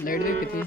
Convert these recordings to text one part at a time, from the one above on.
Light देख कितनी।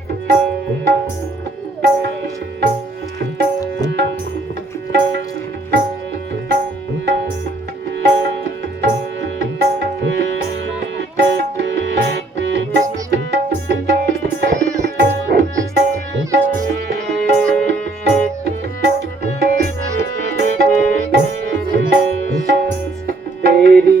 तेरी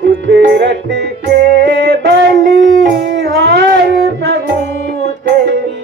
कुदरत के बलिहार प्रभु, तेरी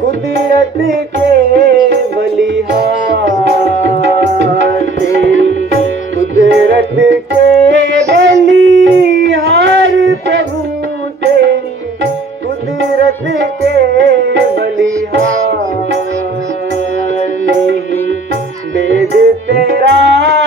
कुदरत के बलिहार, तेरी कुदरत के बलिहार प्रभु, तेरी कुदरत के बलिहार। नहीं वेद तेरा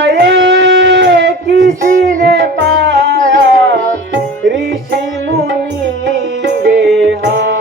ये किसी ने पाया, ऋषि मुनि बेहार।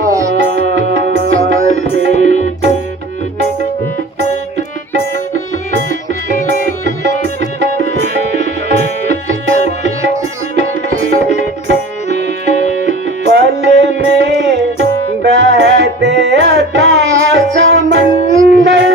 पल में बहते अथाह समंदर,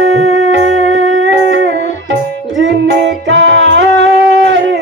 जिनका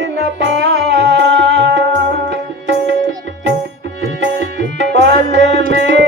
न पार। पल में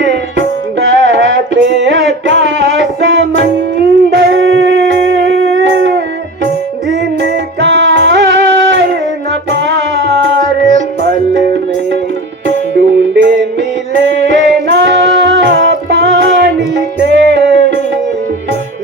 बहते अथाह समंदर, जिनका न पार। पल में ढूंढे मिले ना पानी, तेरी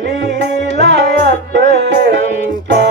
लीला अपरंपार।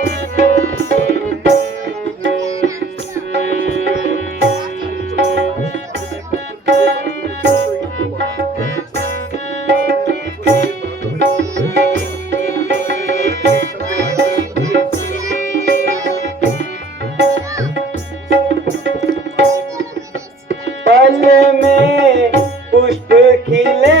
पल में पुष्प खिले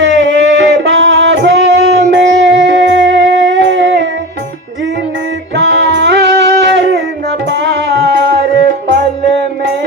बागों में, जिनका न पार। पल में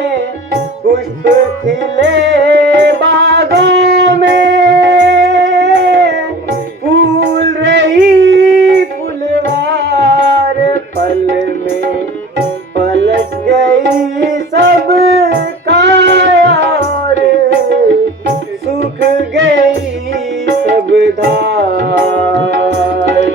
पुष्प खिले बागों में, फूल रही फुलवार। पल में पलट गई सब काया, सूख गई सब धार।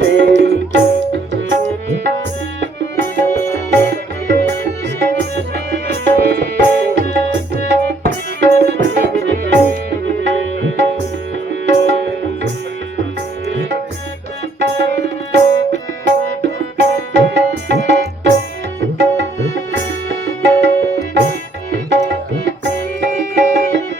तेरी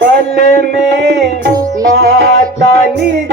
पल में माता निज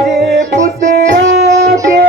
पुत्रों के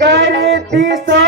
करती सो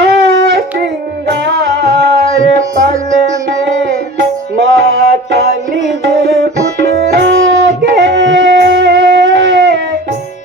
श्रृंगार। पल में माता निज पुत्रों के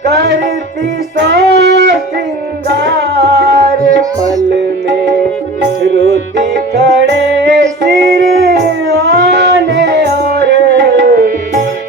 करती सो श्रृंगार। पल में रोती खड़े सिर आने, और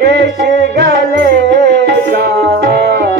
केश गले का हार।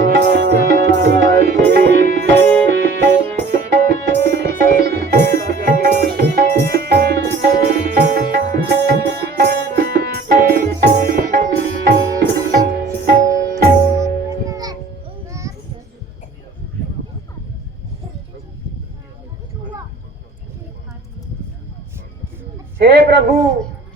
हे प्रभु,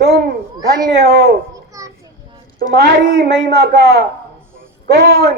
तुम धन्य हो, तुम्हारी महिमा का कौन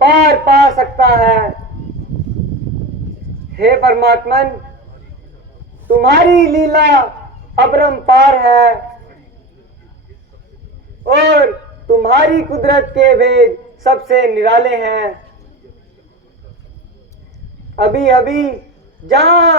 पार पा सकता है। हे परमात्मन, तुम्हारी लीला अपरंपार है और तुम्हारी कुदरत के भेद सबसे निराले हैं। अभी अभी जहां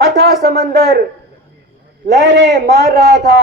अथाह समंदर लहरें मार रहा था,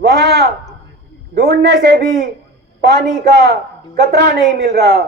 वहां ढूंढने से भी पानी का कतरा नहीं मिल रहा।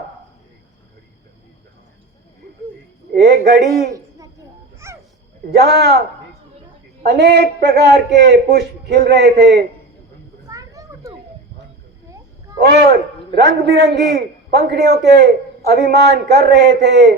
एक घड़ी जहां अनेक प्रकार के पुष्प खिल रहे थे और रंग बिरंगी पंखुड़ियों के अभिमान कर रहे थे,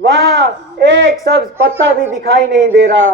वहां एक सब्ज पत्ता भी दिखाई नहीं दे रहा।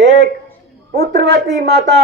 एक पुत्रवती माता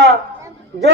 जो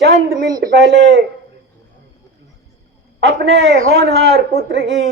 चंद मिनट पहले अपने होनहार पुत्र की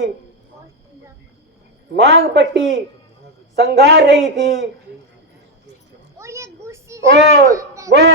मांग पट्टी संगार रही थी और वो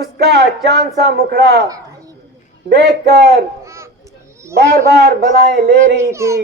उसका चांद सा मुखड़ा देखकर बार बार बलाएं ले रही थी।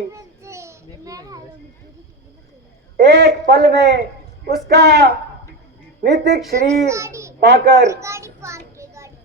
एक पल में उसका नितिक शरीर पाकर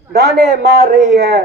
दाने मार रही है।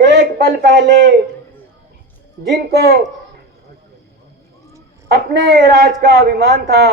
एक पल पहले जिनको अपने राज का अभिमान था,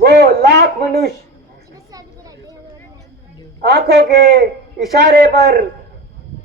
वो लाख मनुष्य आंखों के इशारे पर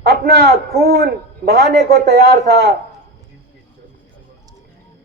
अपना खून बहाने को तैयार था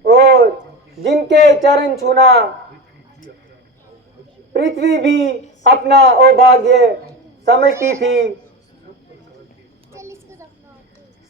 और जिनके चरण छूना पृथ्वी भी अपना सौभाग्य समझती थी,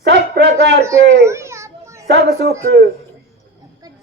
सब प्रकार के सब सुख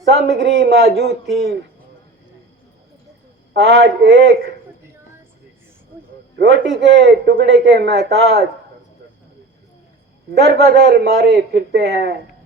सामग्री मौजूद थी। आज एक रोटी के टुकड़े के महताज दर बदर मारे फिरते हैं।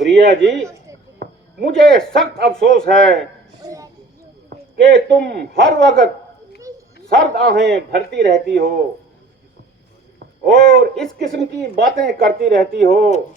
प्रिया जी, मुझे सख्त अफसोस है कि तुम हर वक्त सर्द आहें भरती रहती हो और इस किस्म की बातें करती रहती हो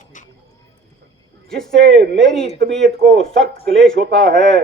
जिससे मेरी तबीयत को सख्त क्लेश होता है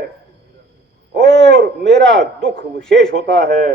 और मेरा दुख विशेष होता है।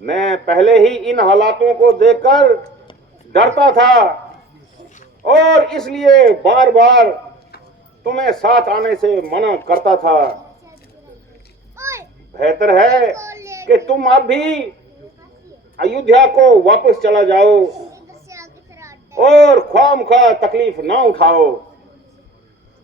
मैं पहले ही इन हालातों को देखकर डरता था और इसलिए बार बार तुम्हें साथ आने से मना करता था। बेहतर है कि तुम अब भी अयोध्या को वापस चला जाओ और ख्वामख्वाह तकलीफ ना उठाओ।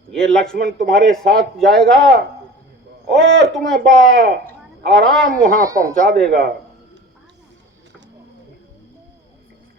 ये लक्ष्मण तुम्हारे साथ जाएगा और तुम्हें आराम वहां पहुंचा देगा।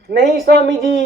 नहीं स्वामी जी,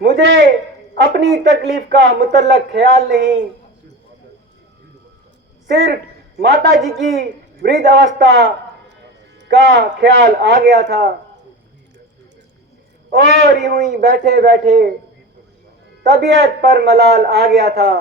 मुझे अपनी तकलीफ का मुतल्लक ख्याल नहीं, सिर्फ माता जी की वृद्ध अवस्था का ख्याल आ गया था और यूं ही बैठे बैठे तबीयत पर मलाल आ गया था।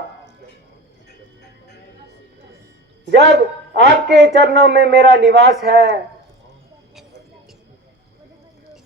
जब आपके चरणों में मेरा निवास है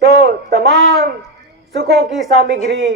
तो तमाम सुखों की सामग्री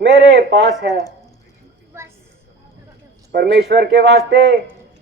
मेरे पास है। परमेश्वर के वास्ते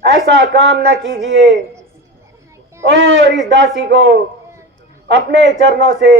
ऐसा काम न कीजिए और इस दासी को अपने चरणों से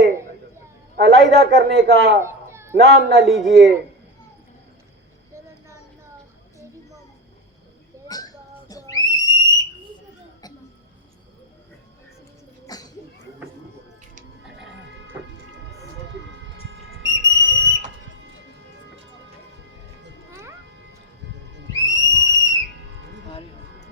अलैदा करने का नाम न लीजिए।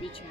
पीछे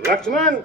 लक्ष्मण,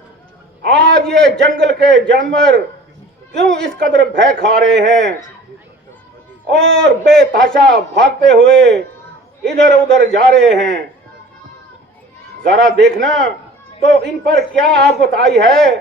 आज ये जंगल के जानवर क्यों इस कदर भय खा रहे हैं और बेतहाशा भागते हुए इधर उधर जा रहे हैं? जरा देखना तो इन पर क्या आफत आई है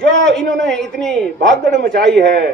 जो इन्होंने इतनी भागदड़ मचाई है।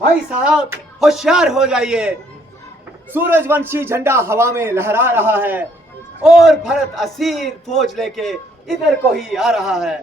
भाई साहब होशियार हो जाइए, सूरजवंशी झंडा हवा में लहरा रहा है और भरत असीर फौज लेके इधर को ही आ रहा है।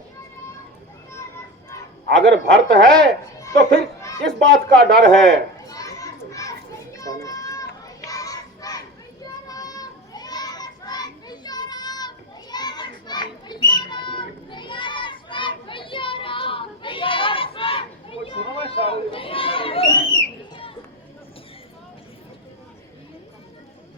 अगर भरत है तो फिर किस बात का डर है?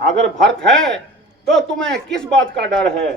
अगर भरत है तो तुम्हें किस बात का डर है?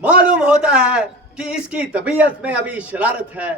मालूम होता है कि इसकी तबीयत में अभी शरारत है।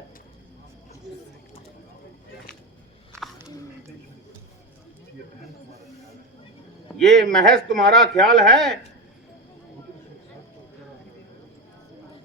ये महज तुम्हारा ख्याल है?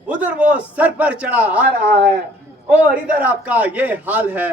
उधर वो सर पर चढ़ा आ रहा है और इधर आपका ये हाल है।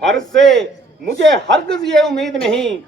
भरत से मुझे हरगिज ये उम्मीद नहीं।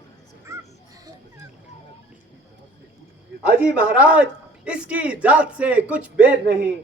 अजी महाराज, इसकी जात से कुछ भेद नहीं।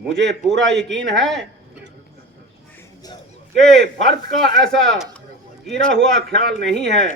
मुझे पूरा यकीन है कि भरत का ऐसा गिरा हुआ ख्याल नहीं है।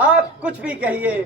आप कुछ भी कहिए,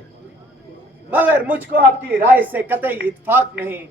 मगर मुझको आपकी राय से कतई इत्तेफाक नहीं।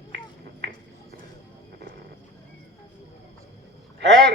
खैर,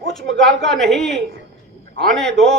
कुछ मुगालका नहीं, आने दो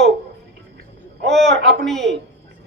और अपनी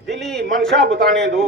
दिली मंशा बताने दो।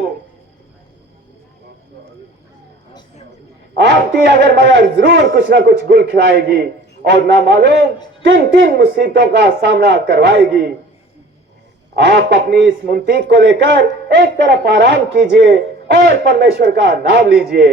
आपकी अगर मगर जरूर कुछ ना कुछ गुल खिलाएगी और ना मालूम किन किन मुसीबतों का सामना करवाएगी। आप अपनी इस मुंतीक को लेकर एक तरफ आराम कीजिए और परमेश्वर का नाम लीजिए।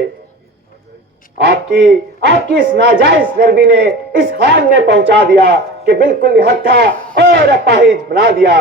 आपकी इस नाजायज नरमी ने इस हाल में पहुंचा दिया कि बिल्कुल निहत्था और अपाहिज बना दिया।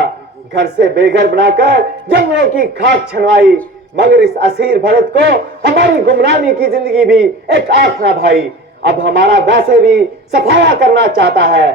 घर से बेघर बनाकर जंगलों की खाक छनवाई, मगर इस असीर भरत को हमारी गुमनामी की जिंदगी भी एक आंख ना भाई। अब हमारा वैसे भी सफाया करना चाहता है।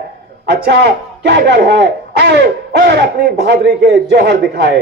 अच्छा, क्या डर है? आओ और अपनी बहादुरी के जौहर दिखाए।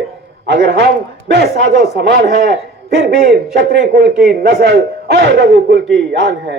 अगर हम बेसाजो समान हैं, फिर भी क्षत्रिय कुल की नस्ल और रघुकुल की आन है।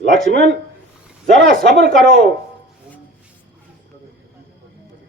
लक्ष्मण, जरा सब्र करो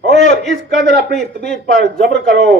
और इस कदर अपनी तबीयत पर जबर करो।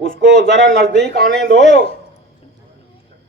उसको जरा नजदीक आने दो।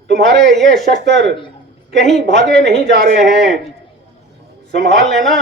तुम्हारे ये शस्त्र कहीं भागे नहीं जा रहे हैं। संभाल लेना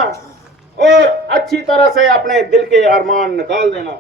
और अच्छी तरह से अपने दिल के अरमान निकाल देना।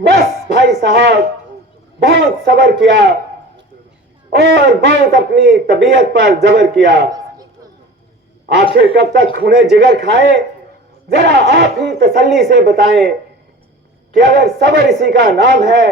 बस भाई साहब, बहुत सब्र किया और बहुत अपनी तबीयत पर जबर किया। आखिर कब तक खूने जिगर खाए? जरा आप ही तसल्ली से बताएं कि अगर सब्र इसी का नाम है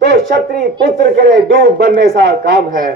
तो क्षत्रिय पुत्र के लिए डूब बनने सा काम है।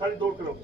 खाली दौड़ करो।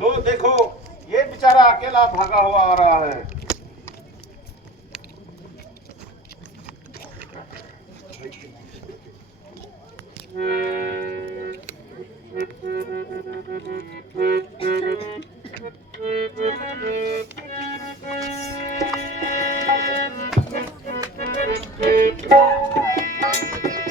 लो देखो, ये बेचारा अकेला भागा हुआ आ रहा है।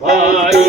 भाई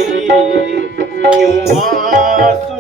क्यों आंसू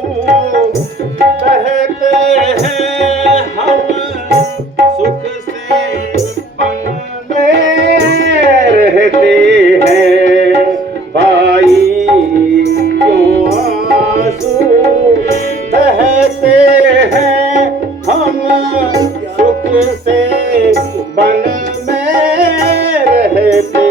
बहते हैं, हम सुख से बंधे रहते हैं। भाई क्यों आंसू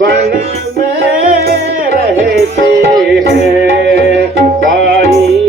वन में रहते हैं भाई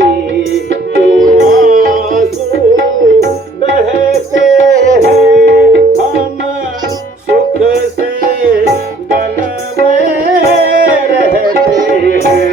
क्यों आंसू बहते हैं हम सुख से वन में रहते हैं।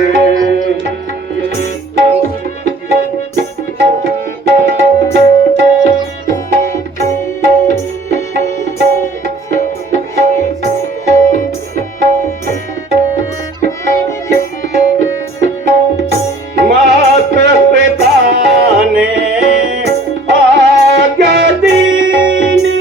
माता पिता ने आज्ञा दीनी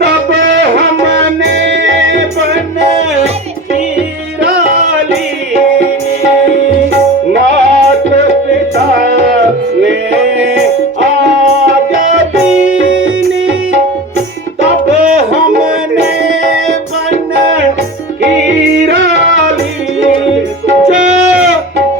तब हमने बन की डाली। माता पिता ने आज्ञा दीनी तब हमने बन की डाली। जो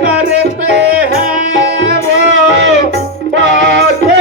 करते हैं वो पाते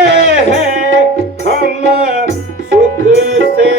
हैं हम सुख से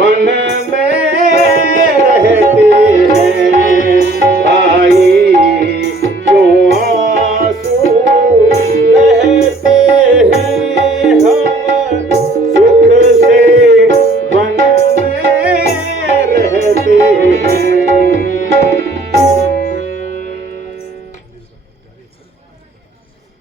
वन में रहते हैं भाई क्यों आंसू बहते हैं हम सुख से वन में रहते हैं।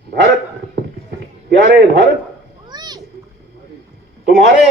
भरत, प्यारे भरत, तुम्हारे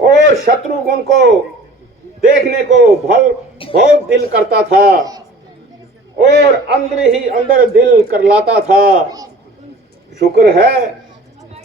और शत्रुघ्न को देखने को बहुत दिल करता था और अंदर ही अंदर दिल कर लाता था। शुक्र है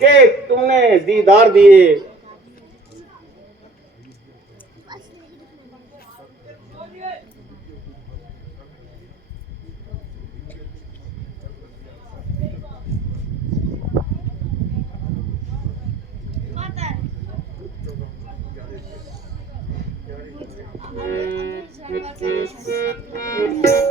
कि तुमने दीदार दिए।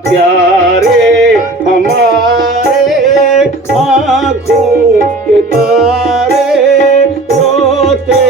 प्यारे हमारे आँखों के तारे रोते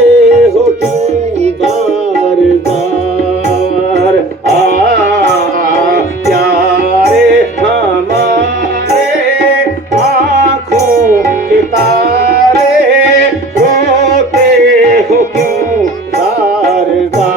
हो क्यों बार बार। प्यारे हमारे आँखों के तारे रोते हो क्यों बार बार।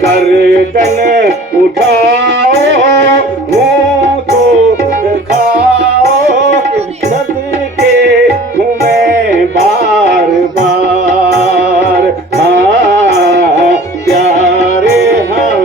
गर्दन उठाओ मुँह तो दिखाओ सदके तुम्हें बार बार। प्यारे हम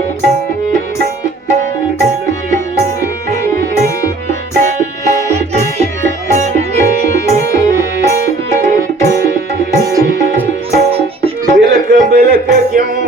बिलक बिलक क्यों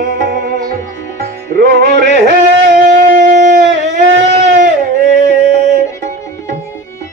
रो रहे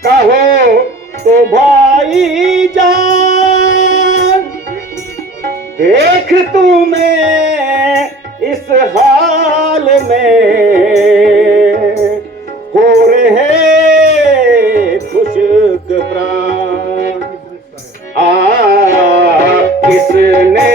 कहो तो भाई जान। देख तुम्हें इस हाल में हो रहे खुशक प्राण। किसने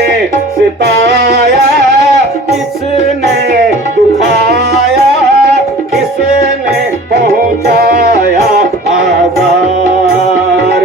सिताया किसने दुखाया किसने पहुंचाया आज़ार।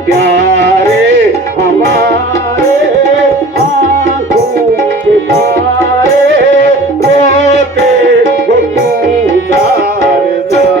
प्यारे हमारे आँखों के तारे रोते हो क्यों जार जार।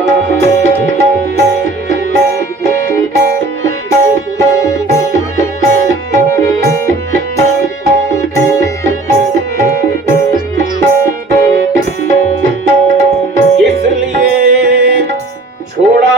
छोड़ा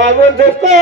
अवध को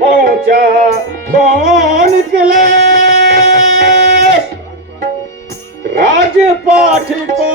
पहुंचा कौन किले राजपाठ को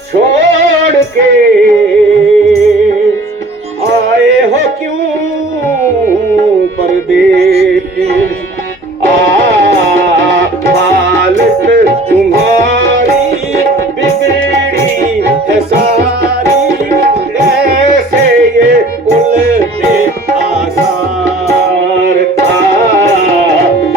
छोड़ के आए हो क्यों परदेश।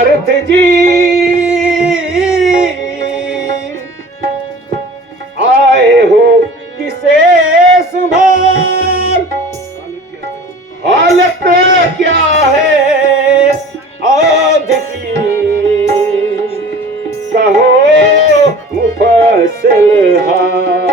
भरत जी आए हो किसे संभाल, हालत क्या है आज की, कहो मुफस्सिल हाल।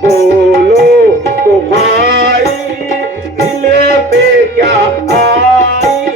बोलो तो भाई दिल पे क्या आई,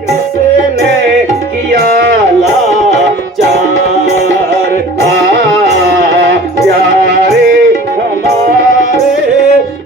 किसने किया लाचार। प्यारे हमारे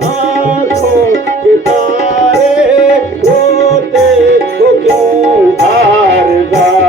आंखों के तारे, रोते तो क्यों बार बार।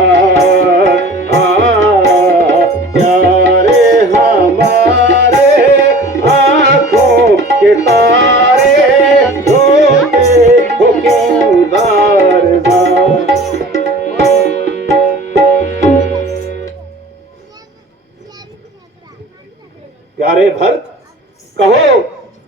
प्यारे हमारे आंखों के तारे, रोते तो क्यों बार बार। प्यारे भरत, कहो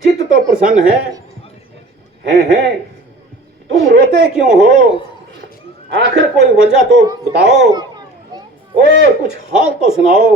चित्त तो प्रसन्न है, हैं तुम रोते क्यों हो, आखिर कोई वजह तो बताओ और कुछ हाल तो सुनाओ।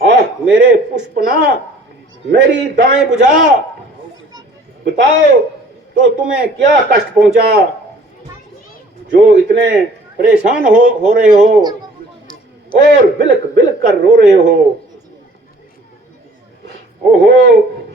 आह मेरे पुष्पना, मेरी दाएं बुझा, बताओ तो तुम्हें क्या कष्ट पहुंचा, जो इतने परेशान हो रहे हो और बिलक बिलक कर रो रहे हो। ओहो,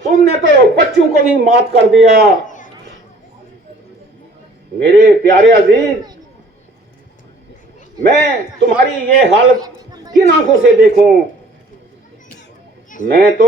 तुमने तो बच्चों को भी माफ कर दिया। मेरे प्यारे अजीज, मैं तुम्हारी ये हालत किन आंखों से देखूं। मैं तो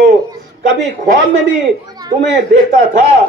कभी ख्वाब में भी तुम्हें देखता था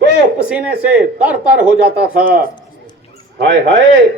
तो पसीने से तर तर हो जाता था। हाय हाय,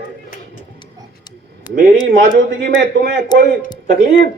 मेरी मौजूदगी में तुम्हें कोई तकलीफ,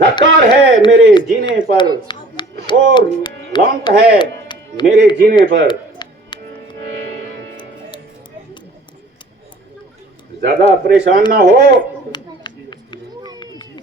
धक्कार है मेरे जीने पर और लांत है मेरे जीने पर। ज्यादा परेशान ना हो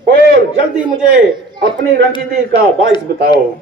और जल्दी मुझे अपनी रंजीदगी का बाइस बताओ।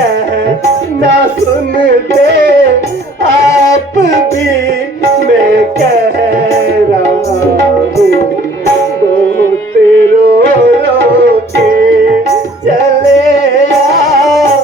कहना सुनते आप भी, मैं कह रहा हूँ बहुत रो रो के चले आओ।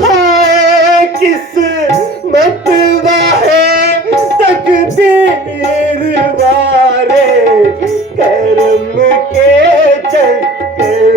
हाय किस्मत वाहे तकदीर वारे करम के चक्कर,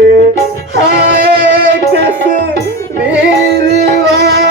हाय तस्वीर वारे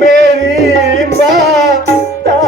मेरी माता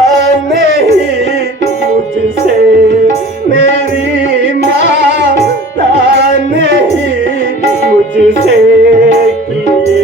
नहीं मुझसे, मेरी माता नहीं मुझसे किए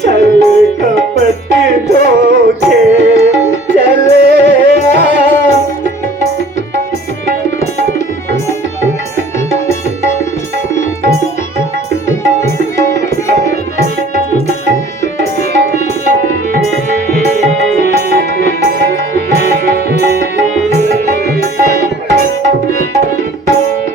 छल कपट धोखे चले आओ।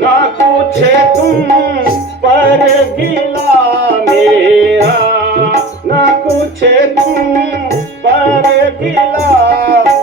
ना पूछे तुम पर गिला मेरा, ना पूछे तुम पर गिला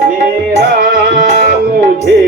मेरा, मुझे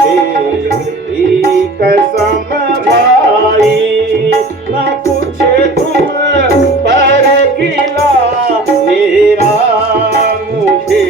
तेरी कसम भाई। ना पूछे तुम पर गिला मेरा, मुझे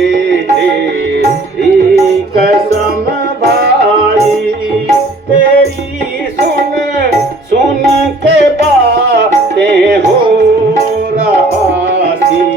तेरी कसम भाई। तेरी सुन सुन के बातें हो रहा थी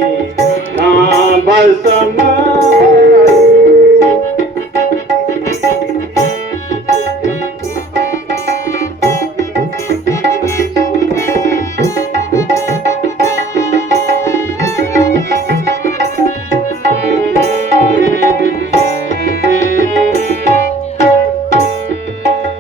ना बसम।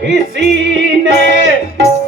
किसी ने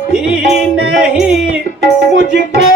ही नहीं मुझको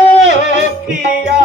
किया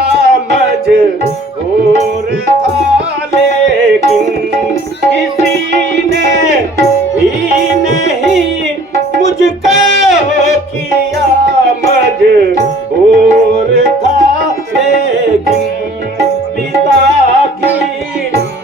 मजबूर था, लेकिन किसी ने ही नहीं मुझको किया मजबूर था, लेकिन पिता की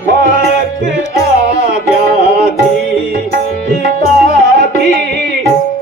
वक्त आ गया थी, पिता की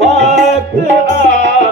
वक्त आ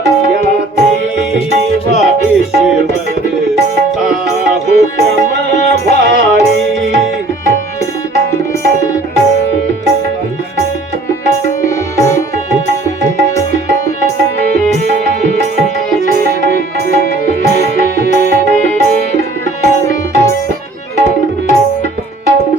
गया थी, वह ईश्वर का हुक्म भाई।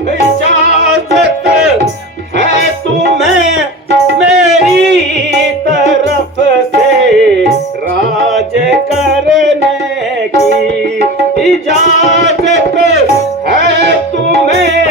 इजाजत है तुम्हें मेरी तरफ से राज करने की, इजाजत है तुम्हें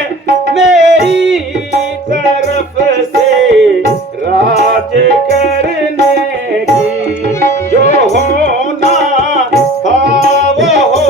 मेरी तरफ से राज करने की। जो होना था वो हो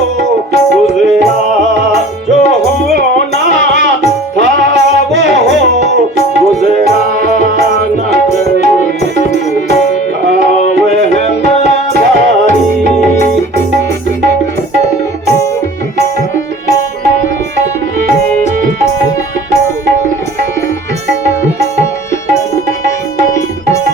गुजरा, जो होना था वो हो गुजरा, न करो वहम भाई।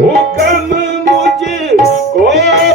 हुक्म मुझको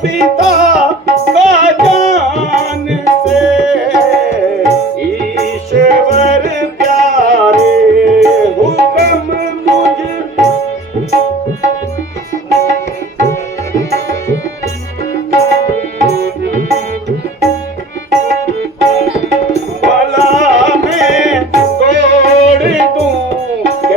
पिता का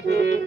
मेरे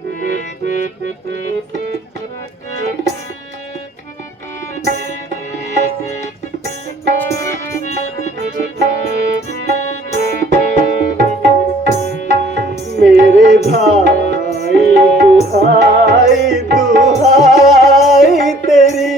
भाई दुहाई दुहाई तेरी,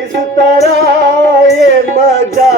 इस तरह ये मजा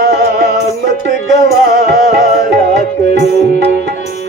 मत गवारा करो।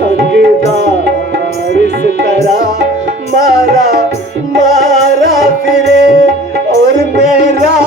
हकदार इस तरह मारा मारा फिरे, और मेरा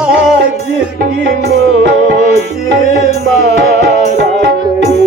जिसकी मौज मारा करो।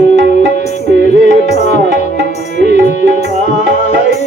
मेरे भाई दुहाई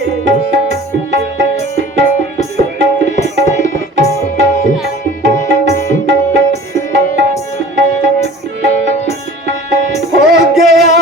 हो गया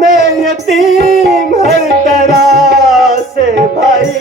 मैं यतीम हर तरह से भाई।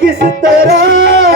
किस तरह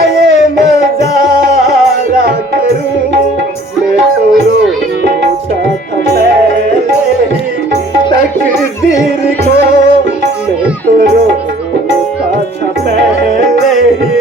ये मजारा करूं। मैं तो रोता था पहले ही तकदीर को। मैं तो रोता था पहले ही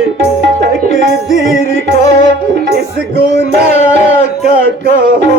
तकदीर को। इस गुनाह का कहो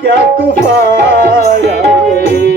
क्या कुफारा करूं।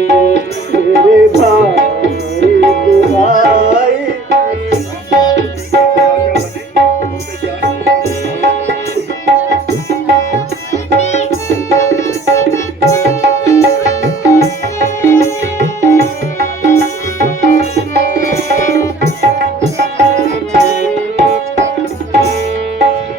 मेरे भाई दुहाई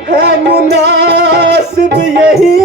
है मुनासिब यही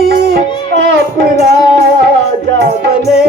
आप राजा बने,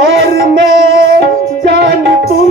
और मैं जान तुम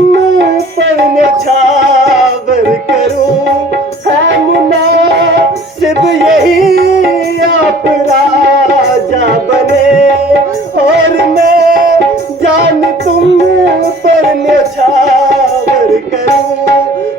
पर न्यौछावर करूं। है मुनासिब यही आप राजा बने, और मैं जान तुम पर न्यौछावर करूं।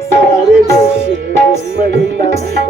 सारे दुश्मन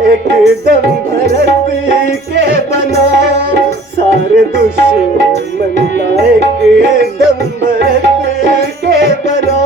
एकदम भरत के बना, सारे दुश्मन एकदम भरत के बना।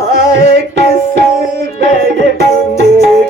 हाय किस बेगुन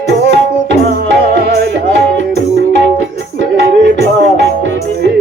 को पुकारा करूं। मेरे भाई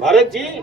भारत जी,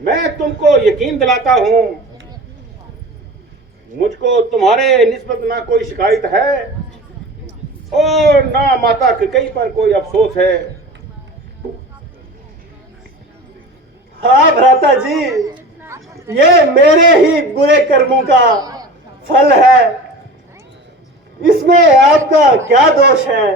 मैं तुमको यकीन दिलाता हूँ, मुझको तुम्हारे निस्बत ना कोई शिकायत है और ना माता कई पर कोई अफसोस है। हाँ भ्राता जी, ये मेरे ही बुरे कर्मों का फल है। इसमें आपका क्या दोष है।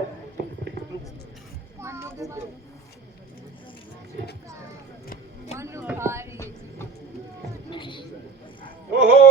ओहो,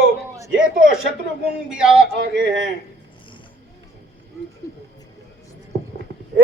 ये तो शत्रुघ्न भी आगे हैं।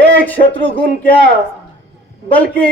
एक शत्रुघ्न क्या, बल्कि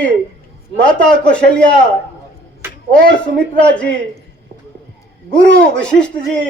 माता कौशल्या और सुमित्रा जी, गुरु वशिष्ठ जी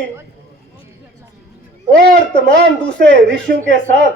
और तमाम दूसरे ऋषियों के साथ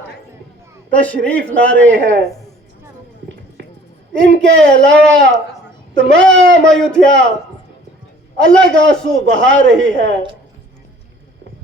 तशरीफ ला रहे हैं। इनके अलावा तमाम अयोध्या अलग आंसू बहा रही है,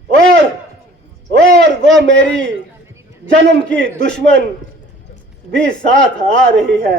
और वो मेरी जन्म की दुश्मन भी साथ आ रही है।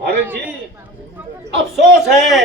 भारत जी, अफसोस है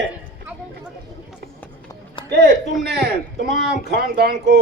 कि तुमने तमाम तमाम खानदान को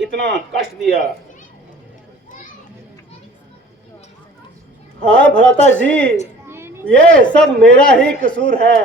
इतना कष्ट दिया। हाँ भ्राता जी, ये सब मेरा ही कसूर है।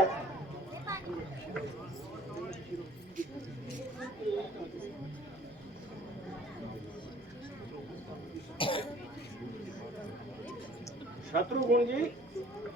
शत्रुघ्न जी,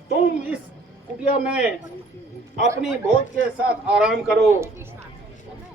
तुम इस कुटिया में अपनी भोज के साथ आराम करो।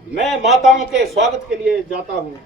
मैं माताओं के स्वागत के लिए जाता हूँ।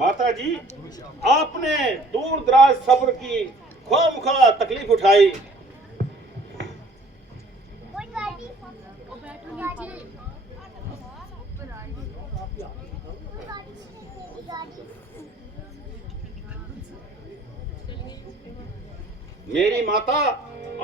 माता जी, आपने दूर दराज सफर की खामखा तकलीफ उठाई। मेरी माता,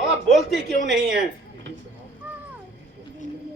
आप बोलती क्यों नहीं हैं?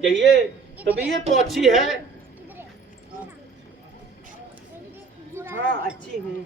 कहिए, तबीयत तो अच्छी है। हाँ, अच्छी हूँ।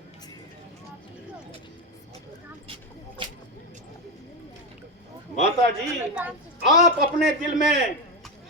माता जी, आप अपने दिल में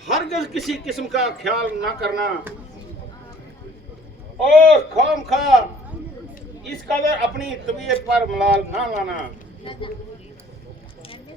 हरगिज़ किसी किस्म का ख्याल ना करना और खामखा इस कदर अपनी तबीयत पर मलाल ना लाना।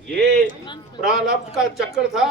ये प्रारब्ध का चक्कर था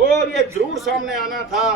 और ये जरूर सामने आना था,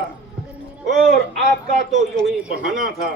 और आपका तो यूं ही बहाना था।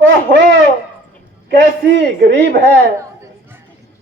ओहो, कैसी गरीब है,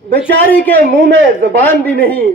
बेचारी के मुंह में जुबान भी नहीं।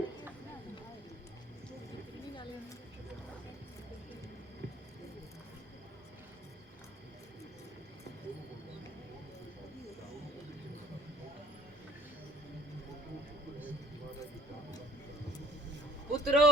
पुत्रो,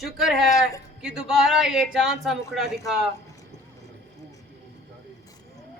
शुक्र है कि दोबारा ये चांद सा मुखड़ा दिखा,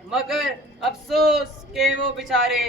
मगर अफसोस के वो बेचारे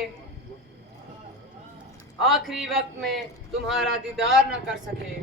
आखिरी वक्त में तुम्हारा दीदार न कर सके।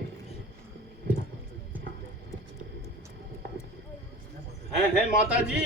हैं माता जी,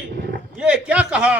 ये क्या कहा?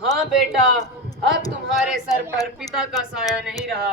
हाँ बेटा, अब तुम्हारे सर पर पिता का साया नहीं रहा।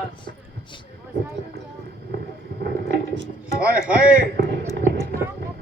हाय हाय,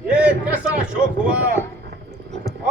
ये कैसा शोक हुआ,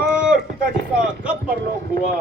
और पिताजी का कब परलोक हुआ।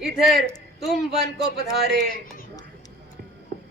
इधर तुम वन को पधारे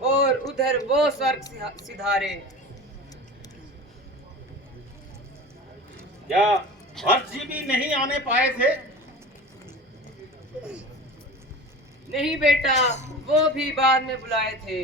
और उधर वो स्वर्ग सिधारे। क्या भरत जी भी नहीं आने पाए थे? नहीं बेटा, वो भी बाद में बुलाए थे।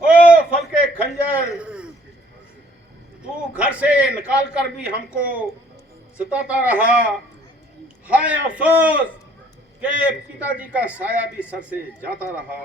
ओ फल के खंजर, तू घर से निकाल कर भी हमको सताता रहा। हाय अफसोस के पिताजी का साया भी सर से जाता रहा।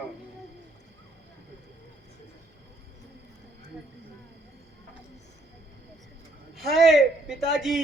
हाय पिताजी,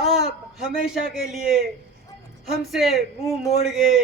आप हमेशा के लिए हमसे मुंह मोड़ गए।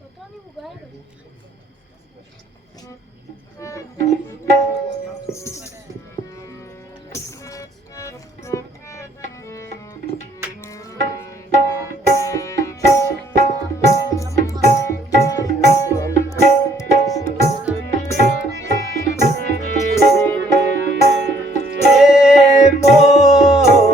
पता नहीं वो गायब है।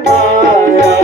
माया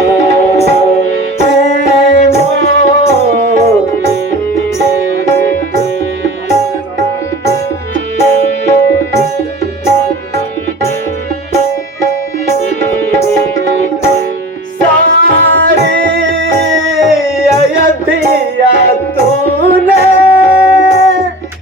है मोह। सारी अयोध्या तूने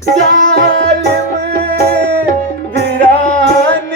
जालिम वीरान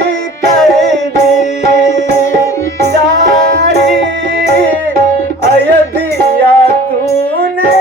कर दी। सारी अयोध्या तूने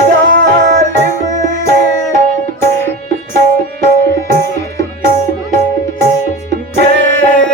जालिम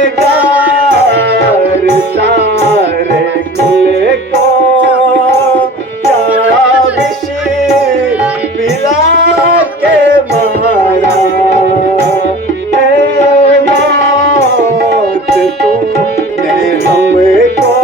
बेगार सारे कुल को क्या विष पिला के मारा है मौत। तूने हमको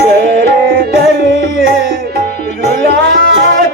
कर दर रुला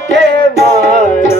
के मारा।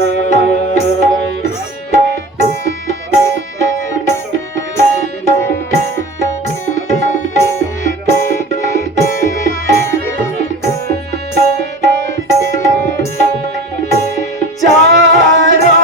चारों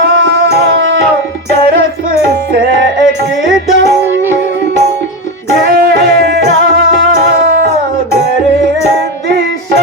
तरफ से एकदम घेरा गर्दिशों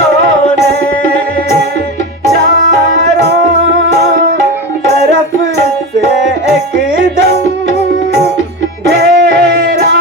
ने। चारों तरफ से एकदम घेरा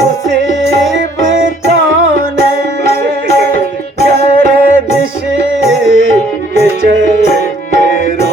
मुसीबतों ने। गर्दिश के चक्करों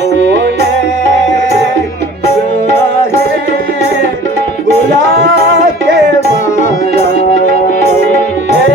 ने राहें बुला के मारा है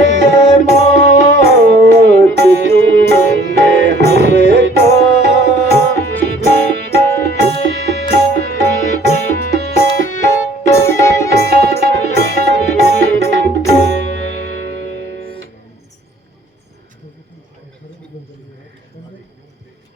मौत। तूने हमको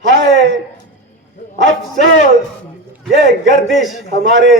हाय अफसोस, ये गर्दिश हमारे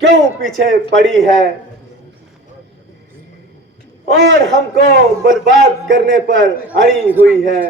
क्यों पीछे पड़ी है और हमको बर्बाद करने पर अड़ी हुई है।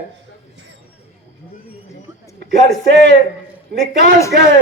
घर से निकाल कर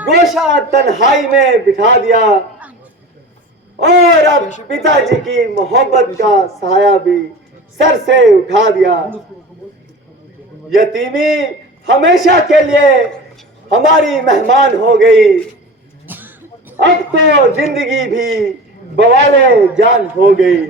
गोशा तन्हाई में बिठा दिया और अब पिताजी की मोहब्बत का साया भी सर से उठा दिया। यतीमी हमेशा के लिए हमारी मेहमान हो गई। अब तो जिंदगी भी बवाले जान हो गई।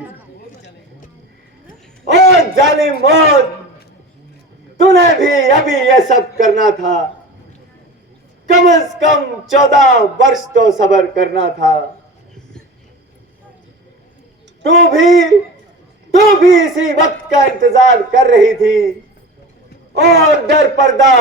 और जालिम मौत, तूने भी अभी ये सब करना था। कम से कम 14 वर्ष तो सब्र करना था। तू भी इसी वक्त का इंतजार कर रही थी और डर पर्दा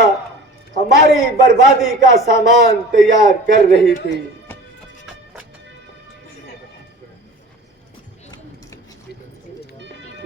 हमारी बर्बादी का सामान तैयार कर रही थी।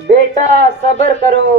बेटा सब्र करो,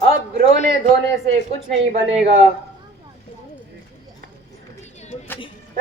अब रोने धोने से कुछ नहीं बनेगा।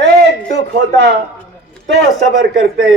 एक दुख होता तो सब्र करते,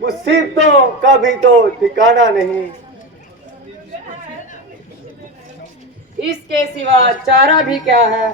मुसीबतों का भी तो ठिकाना नहीं। इसके सिवा चारा भी क्या है?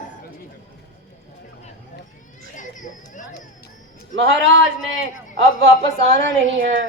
महाराज ने अब वापस आना नहीं है।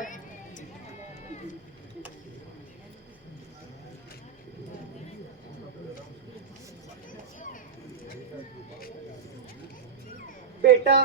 बेटा,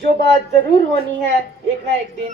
जो बात जरूर होनी है एक ना एक दिन,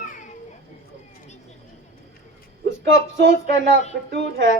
उसका अफसोस करना फितूर है।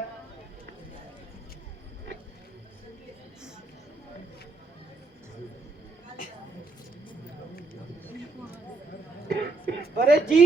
भरत जी,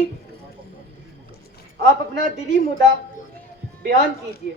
आप अपना दिली मुद्दा बयान कीजिए।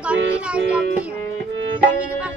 काटने लाइट जाती है, काटने के बाद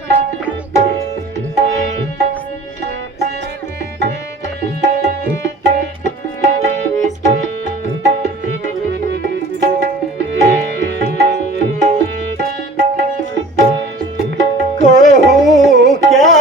कहूँ क्या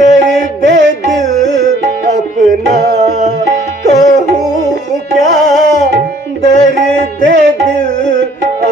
दर्द दिल अपना, कहूँ क्या दर्द दिल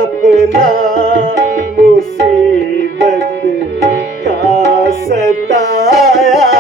अपना, मुसीबत का सताया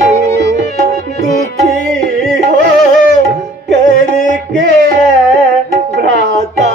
हूँ, दुखी हो करके भ्राता,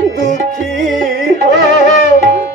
दुखी हो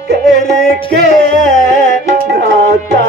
करके भ्राता,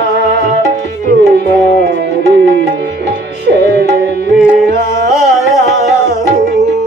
तुम्हारी शरण में आया हूँ,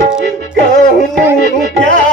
कहूँ क्या।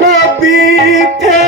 अभी थे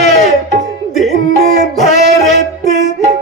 दिन भरत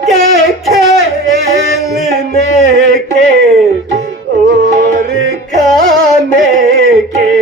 के खेलने के और खाने के,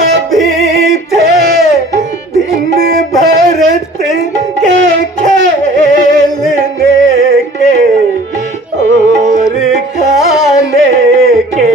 अभी थे दिन भरत के खेलने के और खाने के,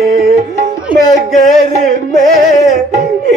मगर मैं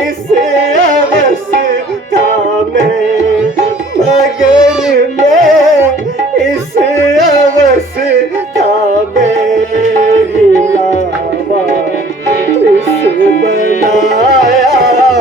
इस अवस्था में, मगर मैं इस अवस्था में हिलावा इस बनाया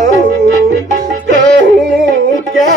हूँ, कहूँ क्या।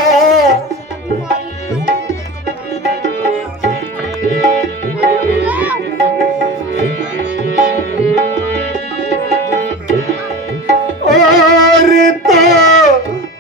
और तो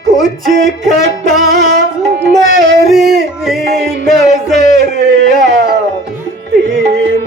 कुछ खता मेरी नजर आती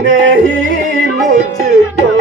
नहीं मुझको,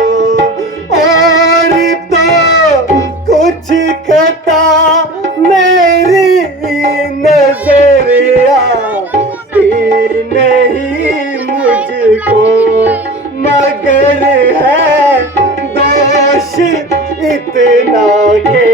और तो कुछ खता मेरी नजर आती नहीं मुझको, मगर है दोष इतना के,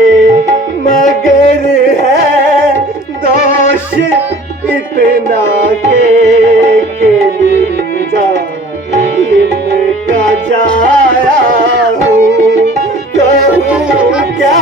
मगर है दोष इतना के जा इनका जाया हूँ, कहूँ क्या।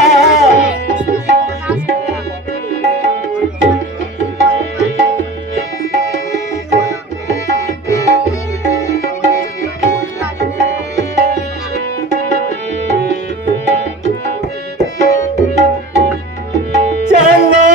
चलो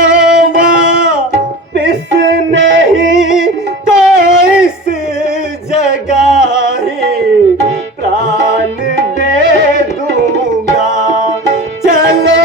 वापिस नहीं तो इस जगह ही प्राण दे दूंगा, चलो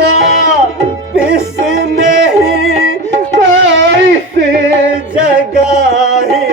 वापिस नहीं तो इस जगह ही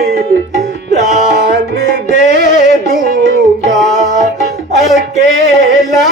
प्राण दे दूंगा, अकेला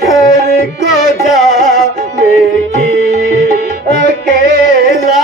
घर को जाने की, अकेला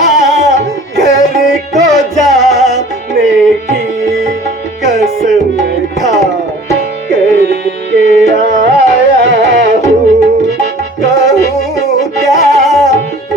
घर को जाने की कसम खा करके आया हूँ, कहूँ क्या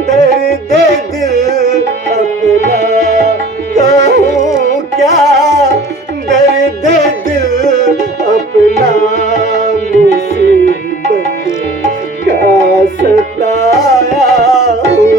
दर्द दिल अपना, कहूँ क्या दर्द दिल अपना, मुसीबत का सताया हूँ।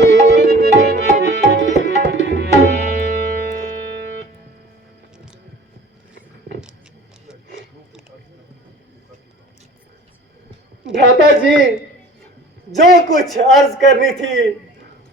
भ्राता जी, जो कुछ अर्ज करनी थी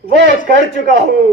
वो कर चुका हूँ,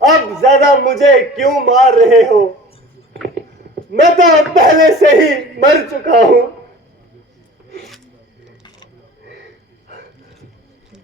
अब ज्यादा मुझे क्यों मार रहे हो, मैं तो पहले से ही मर चुका हूँ।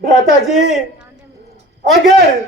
भ्राता जी, अगर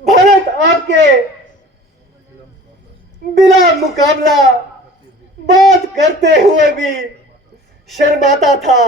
भरत आपके बिना मुकाबला बात करते हुए भी शर्माता था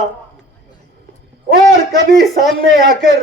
और कभी सामने आकर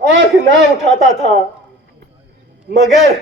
आंख ना उठाता था, मगर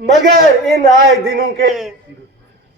मगर इन आए दिनों के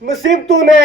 मुसीबतों ने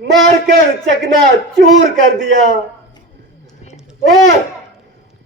मारकर चकना चूर कर दिया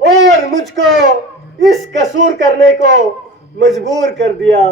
और मुझको इस कसूर करने को मजबूर कर दिया।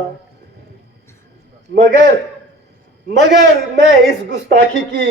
मगर मैं इस गुस्ताखी की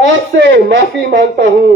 आपसे माफी मांगता हूं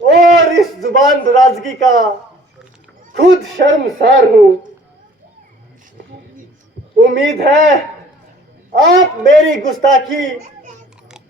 और इस जुबान दराजगी का खुद शर्मसार हूं। उम्मीद है आप मेरी गुस्ताखी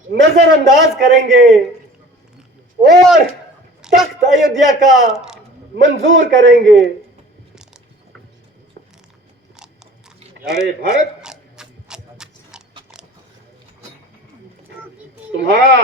नजरअंदाज करेंगे और तख्त अयोध्या का मंजूर करेंगे। अरे भरत, तुम्हारा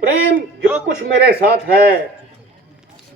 प्रेम जो कुछ मेरे साथ है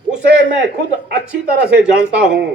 उसे मैं खुद अच्छी तरह से जानता हूं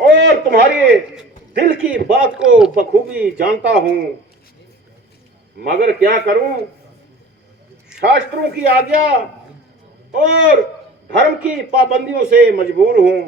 और तुम्हारी दिल की बात को बखूबी जानता हूं, मगर क्या करूं, शास्त्रों की आज्ञा और धर्म की पाबंदियों से मजबूर हूं।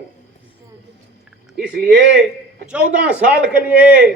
इसलिए 14 साल के लिए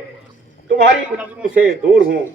तुम्हारी नजरों से दूर हूं।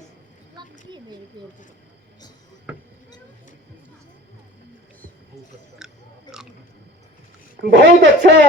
बहुत अच्छा,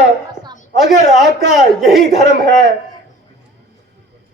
अगर आपका यही धर्म है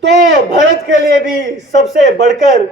तो भरत के लिए भी सबसे बढ़कर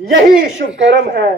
यही शुभ कर्म है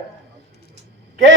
कि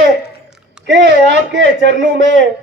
आपके चरणों में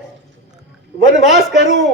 वनवास करूं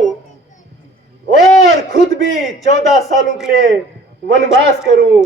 और खुद भी 14 सालों के लिए वनवास करूं।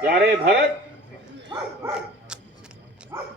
प्यारे भरत,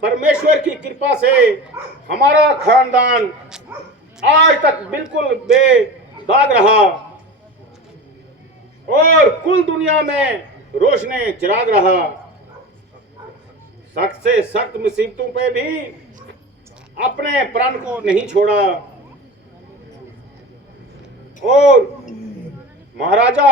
परमेश्वर की कृपा से हमारा खानदान आज तक बिल्कुल बेदाग रहा और कुल दुनिया में रोशनी चिराग रहा। सख्त से सख्त मुसीबतों पे भी अपने प्राण को नहीं छोड़ा और महाराजा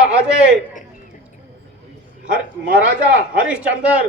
हरिश्चंद्र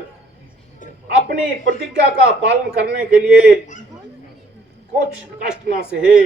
अपनी प्रतिज्ञा का पालन करने के लिए कुछ कष्ट न सहे।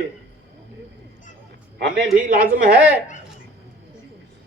हमें भी लाजम है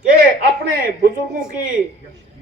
कि अपने बुजुर्गों की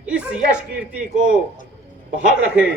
इस यश कीर्ति को बहाल रखें।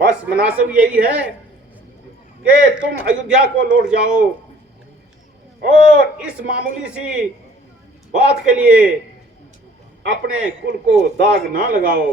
बस मुनासिब यही है कि तुम अयोध्या को लौट जाओ और इस मामूली सी बात के लिए अपने कुल को दाग ना लगाओ।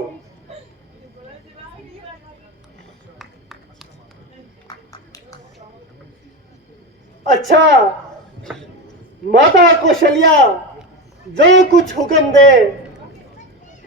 अच्छा, माता कौशल्या जो कुछ हुक्म दे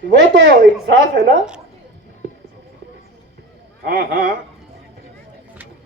वो तो इंसाफ है ना? हाँ हाँ,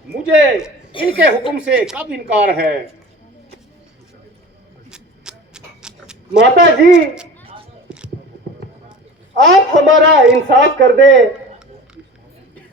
मुझे इनके हुक्म से कब इनकार है। माता जी, आप हमारा इंसाफ कर दें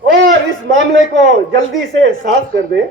और इस मामले को जल्दी से साफ कर दें।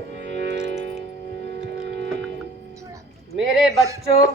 मेरे बच्चों,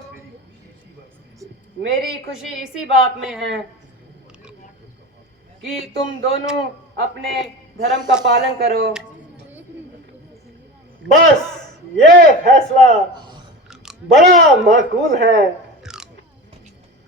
मेरी खुशी इसी बात में है कि तुम दोनों अपने धर्म का पालन करो। बस ये फैसला बड़ा माकूल है।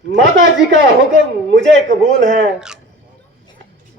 माता जी का हुक्म मुझे कबूल है।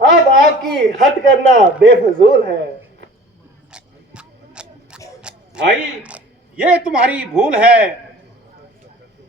अब आपकी हट करना बेफजूल है। भाई, ये तुम्हारी भूल है,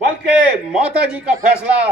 बल्कि माता जी का फैसला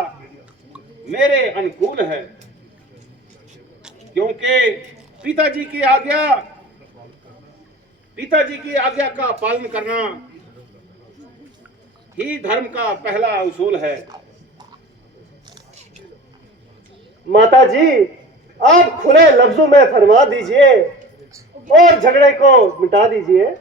मेरे अनुकूल है, क्योंकि पिताजी की आज्ञा का पालन करना ही धर्म का पहला उसूल है। माता जी, आप खुले लफ्जों में फरमा दीजिए और झगड़े को मिटा दीजिए।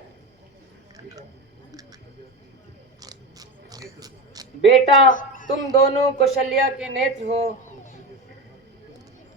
बेटा, तुम दोनों कौशल्या के नेत्र हो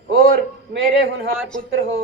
और मेरे होनहार पुत्र हो।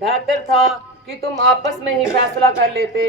बेहतर था कि तुम आपस में ही फैसला कर लेते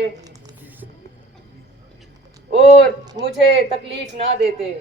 और मुझे तकलीफ ना देते।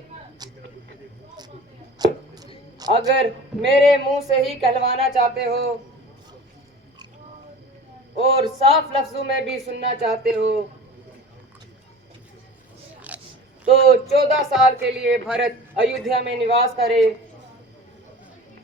अगर मेरे मुंह से ही कहलवाना चाहते हो और साफ लफ्जों में भी सुनना चाहते हो तो 14 साल के लिए भरत अयोध्या में निवास करे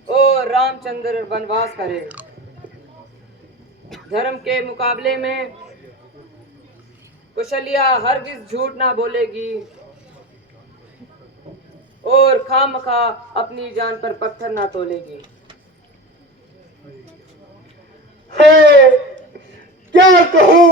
और रामचंद्र वनवास करे। धर्म के मुकाबले में कौशल्या हरगिज झूठ ना बोलेगी और खामखा अपनी जान पर पत्थर ना तोलेगी। है, क्या कहूं,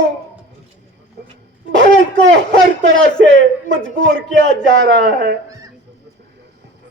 भरत को हर तरह से मजबूर किया जा रहा है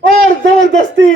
और जबरदस्ती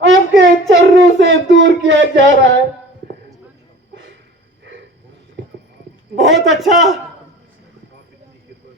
आपके चरणों से दूर किया जा रहा है। बहुत अच्छा,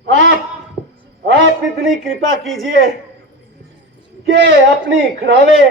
आप इतनी कृपा कीजिए कि अपनी खड़ावे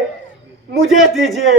मुझे दीजिए,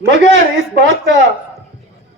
मगर इस बात का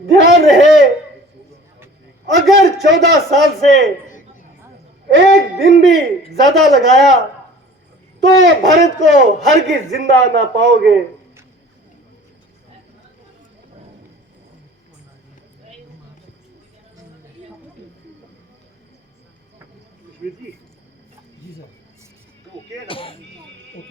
ध्यान रहे, अगर 14 साल से एक दिन भी ज्यादा लगाया तो भरत को हरगिज जिंदा ना पाओगे।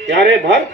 प्यारे भरत,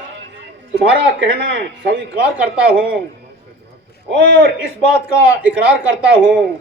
तुम्हारा कहना स्वीकार करता हूँ और इस बात का इकरार करता हूँ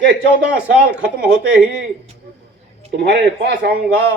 कि 14 साल खत्म होते ही तुम्हारे पास आऊंगा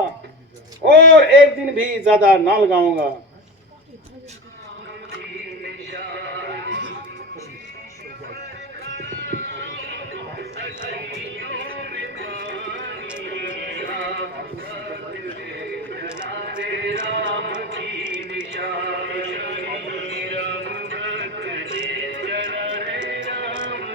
और एक दिन भी ज्यादा ना लगाऊंगा।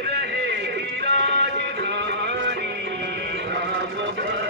रहेगी राजधानी राम भक्त